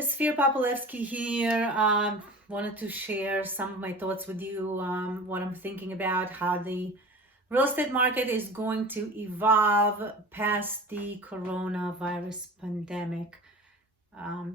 Sphere Popolevsky here. Wanted to share some of my thoughts with you, what I'm thinking about, how the real estate market is going to evolve past the coronavirus pandemic.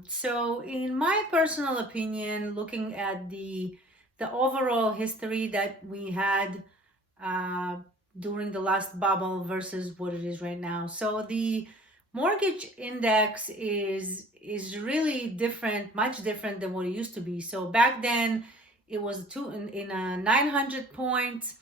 So, in my personal opinion, looking at the overall history that we had uh, during the last bubble versus what it is right now. So the mortgage index is really different, much different than what it used to be. So back then it was in a 900 points,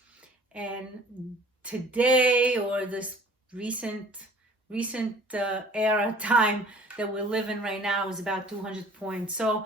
and today, or this recent era time that we live in right now, is about 200 points. So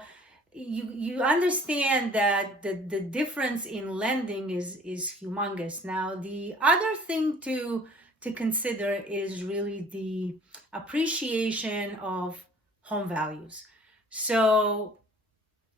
you understand that the difference in lending is humongous. Now the other thing to consider is really the appreciation of home values. So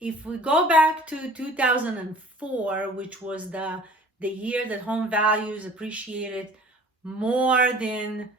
if we go back to 2004, which was the year that home values appreciated more than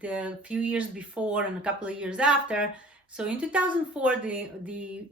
the few years before and a couple of years after. So in 2004, the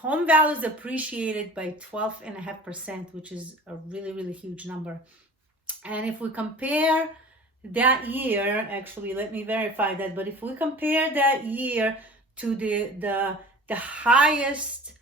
home values appreciated by 12.5%, which is a really, really huge number. And if we compare that year, actually, let me verify that, but if we compare that year to the highest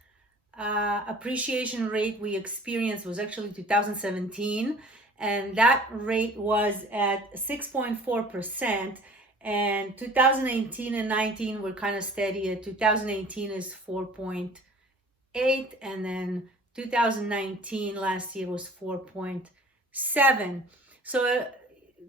appreciation rate we experienced was actually 2017, and that rate was at 6.4%. And 2018 and 19 were kind of steady. At 2018 is 4.8, and then 2019 last year was 4.7. So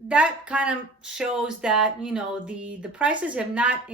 that kind of shows that the prices have not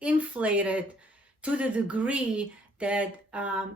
inflated to the degree that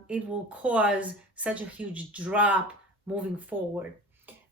it will cause such a huge drop moving forward.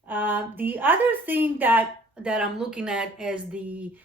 The other thing that I'm looking at is the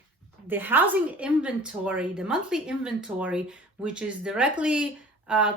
housing inventory, the monthly inventory, which is directly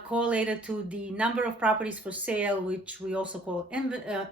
correlated to the number of properties for sale, which we also call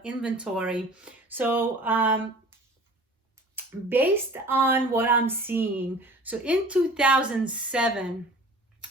inventory. So based on what I'm seeing, so in 2007,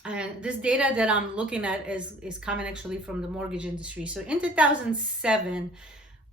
and this data that I'm looking at is coming actually from the mortgage industry. So in 2007,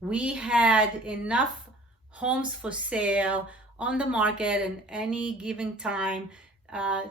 we had enough homes for sale on the market in any given time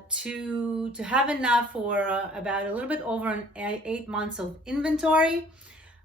to have enough for about a little bit over 8 months of inventory,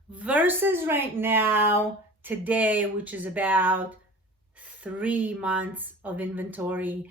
versus right now, today, which is about 3 months of inventory,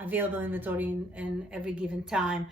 available inventory in every given time.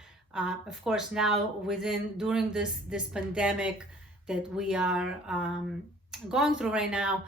Of course, now during this pandemic that we are going through right now,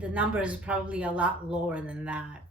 the number is probably a lot lower than that.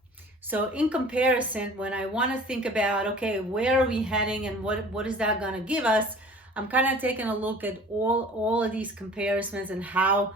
So in comparison, when I want to think about, okay, where are we heading and what is that going to give us, I'm kind of taking a look at all of these comparisons and how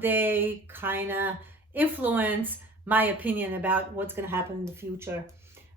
they kind of influence my opinion about what's going to happen in the future.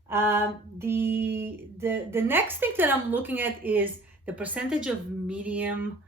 The next thing that I'm looking at is the percentage of medium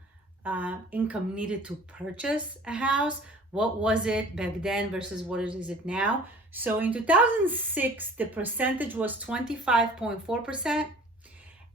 income needed to purchase a house. What was it back then versus what is it now? So in 2006, the percentage was 25.4%,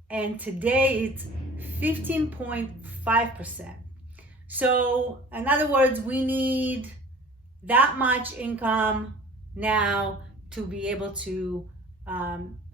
and today it's 15.5%. So in other words, we need that much income now to be able to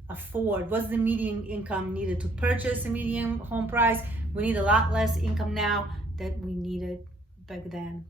afford. What's the median income needed to purchase a median home price? We need a lot less income now than we needed back then.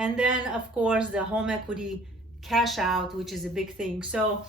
And then, of course, the home equity cash out, which is a big thing. So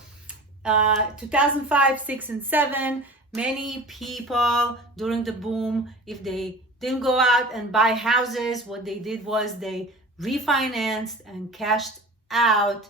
2005, 6, and 7, many people during the boom, if they didn't go out and buy houses, what they did was they refinanced and cashed out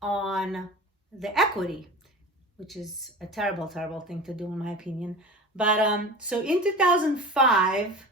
on the equity, which is a terrible, terrible thing to do in my opinion. But so in 2005,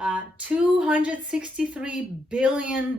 $263 billion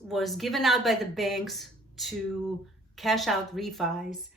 was given out by the banks to cash out refis,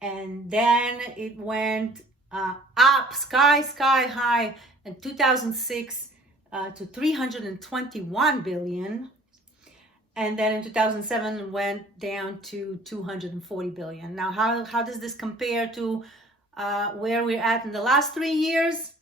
and then it went up sky high in 2006 to 321 billion. and then in 2007 it went down to 240 billion. Now, how does this compare to where we're at in the last 3 years?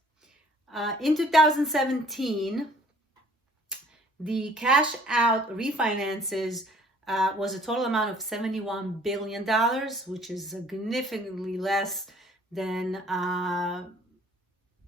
In 2017, the cash out refinances was a total amount of $71 billion, which is significantly less than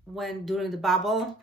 when during the bubble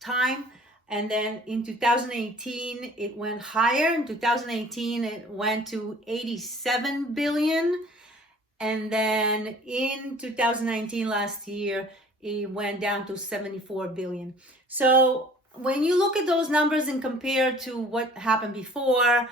time. And then in 2018, it went higher. In 2018, it went to 87 billion. And then in 2019, last year, it went down to 74 billion. So when you look at those numbers and compare to what happened before,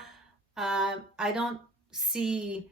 I don't see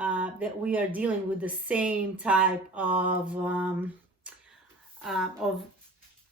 that we are dealing with the same type of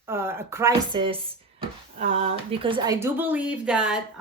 a crisis, because I do believe that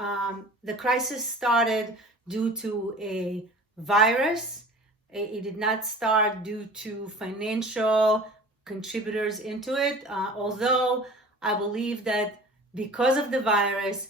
the crisis started due to a virus. It did not start due to financial contributors into it, although I believe that because of the virus,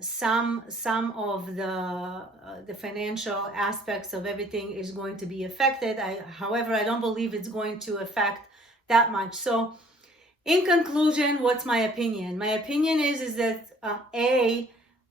some of the financial aspects of everything is going to be affected. However, I don't believe it's going to affect that much. So in conclusion, what's my opinion? My opinion is that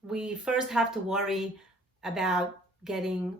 we first have to worry about getting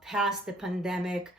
past the pandemic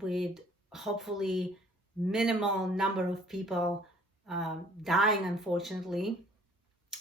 with hopefully minimal number of people dying, unfortunately.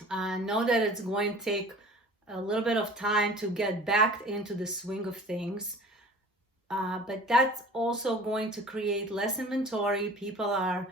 Know that it's going to take a little bit of time to get back into the swing of things. But that's also going to create less inventory. People are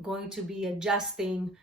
going to be adjusting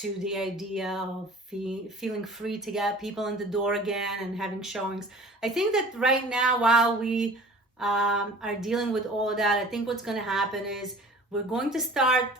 to the idea of feeling free to get people in the door again and having showings. I think that right now, while we are dealing with all of that, I think what's going to happen is we're going to start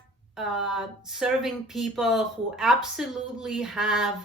serving people who absolutely have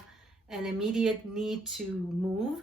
an immediate need to move,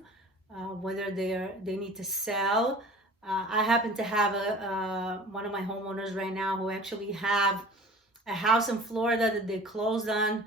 whether they need to sell. I happen to have one of my homeowners right now who actually have a house in Florida that they closed on,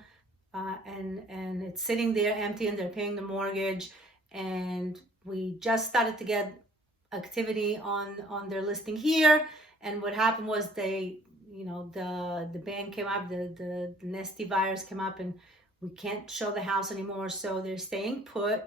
and it's sitting there empty, and they're paying the mortgage. And we just started to get activity on their listing here. And what happened was the ban came up, the nasty virus came up, and we can't show the house anymore. So they're staying put.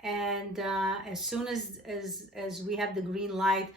And as soon as we have the green light,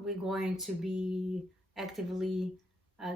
we're going to be actively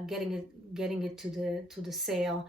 getting it to the sale.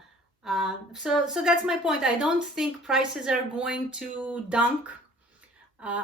So that's my point. I don't think prices are going to dunk,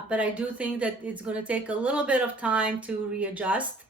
but I do think that it's going to take a little bit of time to readjust.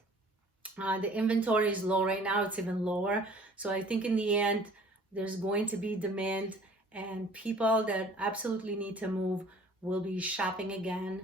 The inventory is low right now. It's even lower. So I think in the end, there's going to be demand, and people that absolutely need to move will be shopping again.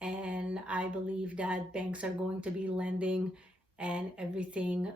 And I believe that banks are going to be lending, and everything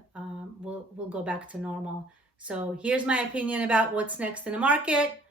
will go back to normal. So here's my opinion about what's next in the market.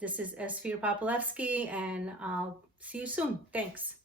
This is Esfir Popolevsky, and I'll see you soon. Thanks.